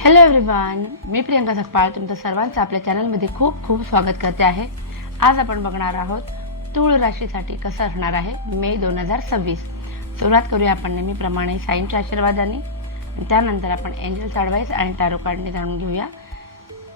Hello everyone, मी प्रियंका सकपाळ तुमचं सर्वांचं आपल्या चॅनलमध्ये खूप खूप स्वागत करते आहे. आज आपण बघणार आहोत तूळ राशीसाठी कसं असणार आहे मे 2026. सुरुवात करूया आपण नेहमीप्रमाणे साईंच्या आशीर्वादाने. त्यानंतर आपण एंजल्स ॲडवाइस आणि टॅरो कार्डने जाणून घेऊया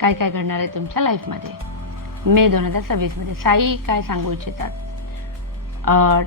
काय काय घडणार आहे तुमच्या लाईफमध्ये मे 2026मध्ये. साई काय सांगू इच्छितात?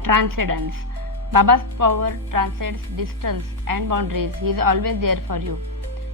Transcendence. Baba's power transcends distance and boundaries. He is always there for you.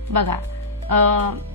बघा,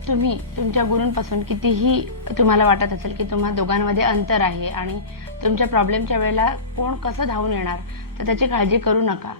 तुम्ही तुमच्या गुरूंपासून कितीही तुम्हाला वाटत असेल की तुम्हा दोघांमध्ये अंतर आहे आणि तुमच्या प्रॉब्लेमच्या वेळेला कोण कसं धावून येणार, तर त्याची काळजी करू नका.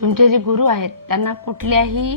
तुमचे जे गुरु आहेत त्यांना कुठल्याही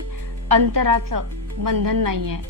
अंतराचं बंधन नाही आहे.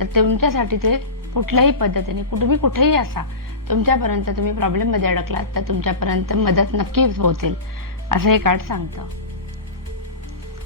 तर तुमच्यासाठी ते कुठल्याही पद्धतीने तुम्ही कुठेही असा, तुमच्यापर्यंत तुम्ही प्रॉब्लेममध्ये अडकलात तर तुमच्यापर्यंत मदत नक्कीच पोहोचेल असं हे कार्ड सांगतं.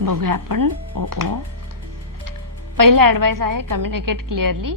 बघूया आपण. पहिला ॲडवाइस आहे कम्युनिकेट क्लिअरली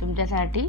तुमच्यासाठी.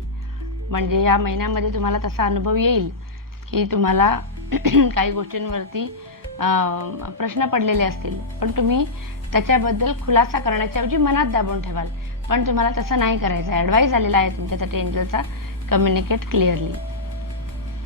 म्हणजे या महिन्यामध्ये तुम्हाला तसा अनुभव येईल की तुम्हाला काही गोष्टींवरती प्रश्न पडलेले असतील, पण तुम्ही त्याच्याबद्दल खुलासा करण्याच्या ऐवजी मनात दाबून ठेवाल. पण तुम्हाला तसं नाही करायचं. ॲडवाइस आलेला आहे तुमच्यासाठी एंजलचा, कम्युनिकेट क्लिअरली.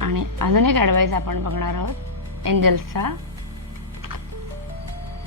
आणि अजून एक ॲडवाइस आपण बघणार आहोत एंजल्सचा,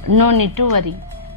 नो नीड टू वरी.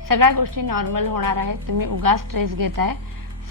सगळ्या गोष्टी नॉर्मल होणार आहेत. तुम्ही उगाच स्ट्रेस घेताय.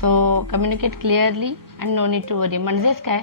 So communicate clearly and no need to worry. म्हणजेच काय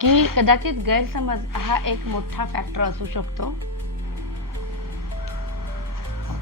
की कदाचित गैरसमज हा एक मोठा फॅक्टर असू शकतो.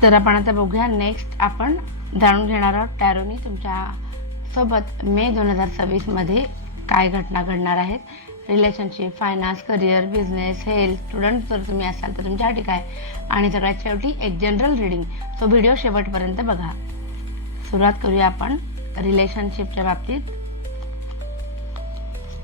तर आपण आता बघूया. नेक्स्ट आपण जाणून घेणार आहोत टॅरोनी तुमच्या सोबत मे 2026मध्ये काय घटना घडणार आहेत. Relationship, finance, career, business, health, student जर तुम्ही असाल तर तुमच्यासाठी काय, आणि सगळ्यात शेवटी एक जनरल रीडिंग. सो व्हिडिओ शेवटपर्यंत बघा. सुरुवात करूया आपण रिलेशनशिपच्या बाबतीत.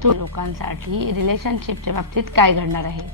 लोकांसाठी रिलेशनशिपच्या बाबतीत काय घडणार आहे.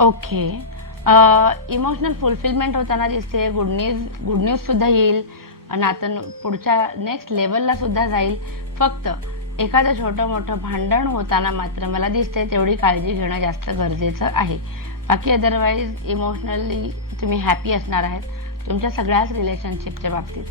ओके, इमोशनल फुलफिलमेंट होताना दिसते. गुड न्यूज सुद्धा येईल. नातं पुढच्या नेक्स्ट लेवलला सुद्धा जाईल. फक्त एखादं छोटं मोठं भांडण होताना मात्र मला दिसते तेवढी काळजी घेणं जास्त गरजेचं आहे. बाकी अदरवाईज इमोशनली तुम्ही हॅपी असणार आहेत तुमच्या सगळ्याच रिलेशनशिपच्या बाबतीत.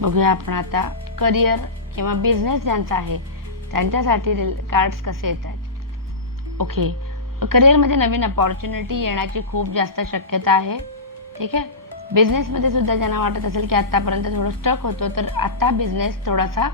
बघूया आपण आता करिअर किंवा बिझनेस ज्यांचा आहे त्यांच्यासाठी कार्ड्स कसे येत आहेत. ओके, करिअरमध्ये नवीन अपॉर्च्युनिटी येण्याची खूप जास्त शक्यता आहे. ठीक आहे. बिझनेसमध्ये सुद्धा ज्यांना वाटत असेल की आत्तापर्यंत थोडं स्टक होतो, तर आता बिझनेस थोडासा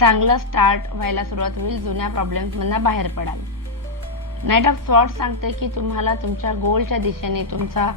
चांगलं स्टार्ट व्हायला सुरुवात होईल. जुन्या प्रॉब्लेम्समधून बाहेर पडाल. नाईट ऑफ स्वॉर्ड्स सांगते की तुम्हाला तुमच्या गोलच्या दिशेने तुमचा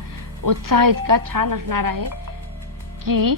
उत्साह इतका छान असणार आहे की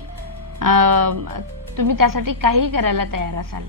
तुम्ही त्यासाठी काही करायला तयार असाल.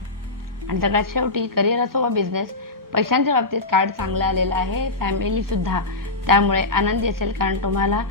आणि सगळ्यात शेवटी करिअर असो वा बिझनेस, पैशांच्या बाबतीत कार्ड चांगला आलेला आहे. फॅमिलीसुद्धा त्यामुळे आनंदी असेल, कारण तुम्हाला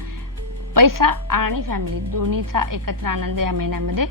पैसा आणि फॅमिली दोन्हीचा एकत्र आनंद या महिन्यामध्ये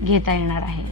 घेता येणार आहे.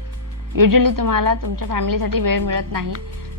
युजली तुम्हाला तुमच्या फॅमिलीसाठी वेळ मिळत नाही,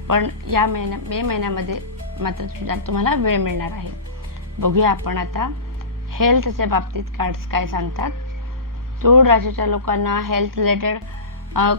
पण या मे महिन्यामध्ये मात्र तुम्हाला वेळ मिळणार आहे. बघूया आपण आता हेल्थच्या बाबतीत कार्ड्स काय सांगतात. तूळ राशीच्या लोकांना हेल्थ रिलेटेड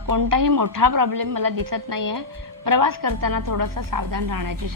कोणताही मोठा प्रॉब्लेम मला दिसत नाही आहे. प्रवास करताना थोडंसं सावधान राहण्याची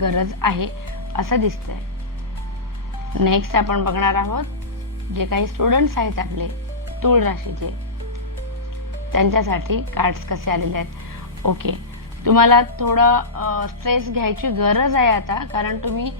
गरज आहे असं दिसतंय. नेक्स्ट आपण बघणार आहोत जे काही स्टुडंट्स आहेत आपले तूळ राशीचे, त्यांच्यासाठी कार्ड्स कसे आलेले आहेत. ओके, तुम्हाला थोडं स्ट्रेस घ्यायची गरज आहे आता, कारण तुम्ही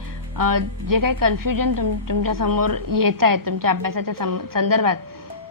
जे काही कन्फ्युजन तुमच्यासमोर येत आहेत तुमच्या अभ्यासाच्या संदर्भात,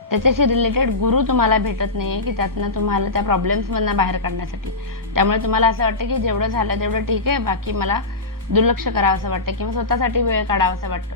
त्याच्याशी रिलेटेड गुरु तुम्हाला भेटत नाही आहे की त्यातनं तुम्हाला त्या प्रॉब्लेम्समधनं बाहेर काढण्यासाठी. त्यामुळे तुम्हाला असं वाटतं की जेवढं झालं तेवढं ठीक आहे, बाकी मला दुर्लक्ष करावं असं वाटतं किंवा स्वतःसाठी वेळ काढावा असं वाटतं,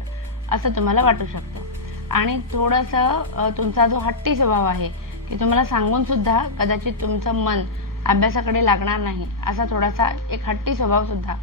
असं तुम्हाला वाटू शकतं. आणि थोडंसं तुमचा जो हट्टी स्वभाव आहे की तुम्हाला सांगून सुद्धा कदाचित तुमचं मन अभ्यासाकडे लागणार नाही, असा थोडासा एक हट्टी स्वभाव सुद्धा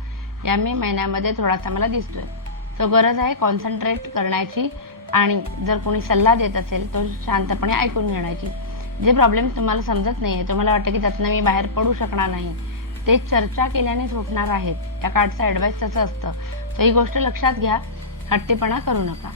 या मे महिन्यामध्ये थोडासा मला दिसतोय. तो गरज आहे कॉन्सन्ट्रेट करण्याची आणि जर कोणी सल्ला देत असेल तो शांतपणे ऐकून घेण्याची. जे प्रॉब्लेम्स तुम्हाला समजत नाही आहे, तुम्हाला वाटतं की त्यातनं मी बाहेर पडू शकणार नाही, ते चर्चा केल्याने सुटणार आहेत. त्या कार्डचा ॲडवाइस तसं असतं. तर ही गोष्ट लक्षात घ्या, हट्टीपणा करू नका.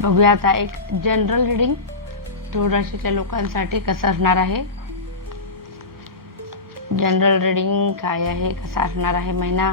बघूया आता एक जनरल रीडिंग तूळ राशीच्या लोकांसाठी कसं असणार आहे. जनरल रीडिंग काय आहे, कसा असणार आहे महिना.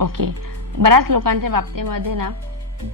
ओके, बऱ्याच लोकांच्या बाबतीमध्ये ना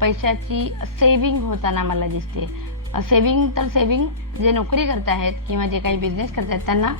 पैशाची सेविंग होताना मला दिसते. सेविंग तर सेविंग जे नोकरी करत आहेत किंवा जे काही बिझनेस करत आहेत त्यांना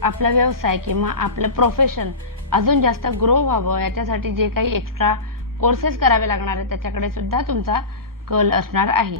आपला व्यवसाय किंवा आपलं प्रोफेशन अजून जास्त ग्रो व्हावं याच्यासाठी जे काही एक्स्ट्रा कोर्सेस करावे लागणार आहेत त्याच्याकडे सुद्धा तुमचा कल असणार आहे.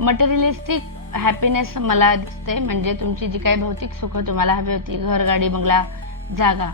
मटेरियलिस्टिक हॅपीनेस मला दिसते, म्हणजे तुमची जी काही भौतिक सुख तुम्हाला हवी होती, घर, गाडी, बंगला, जागा,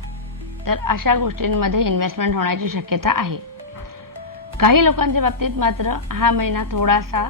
तर अशा गोष्टींमध्ये इन्व्हेस्टमेंट होण्याची शक्यता आहे. काही लोकांच्या बाबतीत मात्र हा महिना थोडासा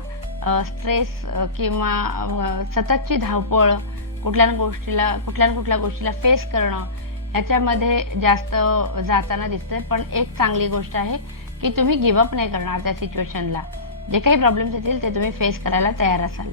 स्ट्रेस किंवा सततची धावपळ, कुठल्या कुठल्या गोष्टीला फेस करणं याच्यामध्ये जास्त जाताना दिसतंय. पण एक चांगली गोष्ट आहे की तुम्ही गिवअप नाही करणार त्या सिच्युएशनला. जे काही प्रॉब्लेम्स येतील ते तुम्ही फेस करायला तयार असाल.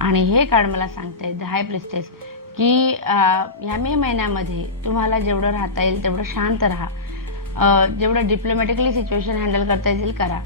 आणि हे कार्ड मला सांगते द हाय प्रिस्टेस की ह्या मे महिन्यामध्ये तुम्हाला जेवढं राहता येईल तेवढं शांत राहा. जेवढं डिप्लोमॅटिकली सिच्युएशन हँडल करता येईल करा.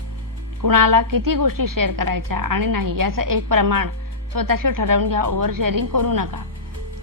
कुणाला किती गोष्टी शेअर करायच्या आणि नाही याचं एक प्रमाण स्वतःशी ठरवून घ्या. ओव्हर शेअरिंग करू नका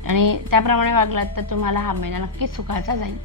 आणि त्याप्रमाणे वागलात तर तुम्हाला हा महिना नक्कीच सुखाचा जाईल.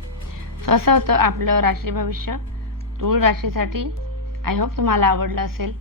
सो असं होतं आपलं राशी भविष्य तूळ राशीसाठी. आय होप तुम्हाला आवडलं असेल.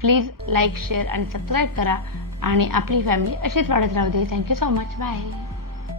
प्लीज लाईक, शेअर आणि सबस्क्राईब करा आणि आपली फॅमिली अशीच वाढत राहू दे. Thank you so much. बाय.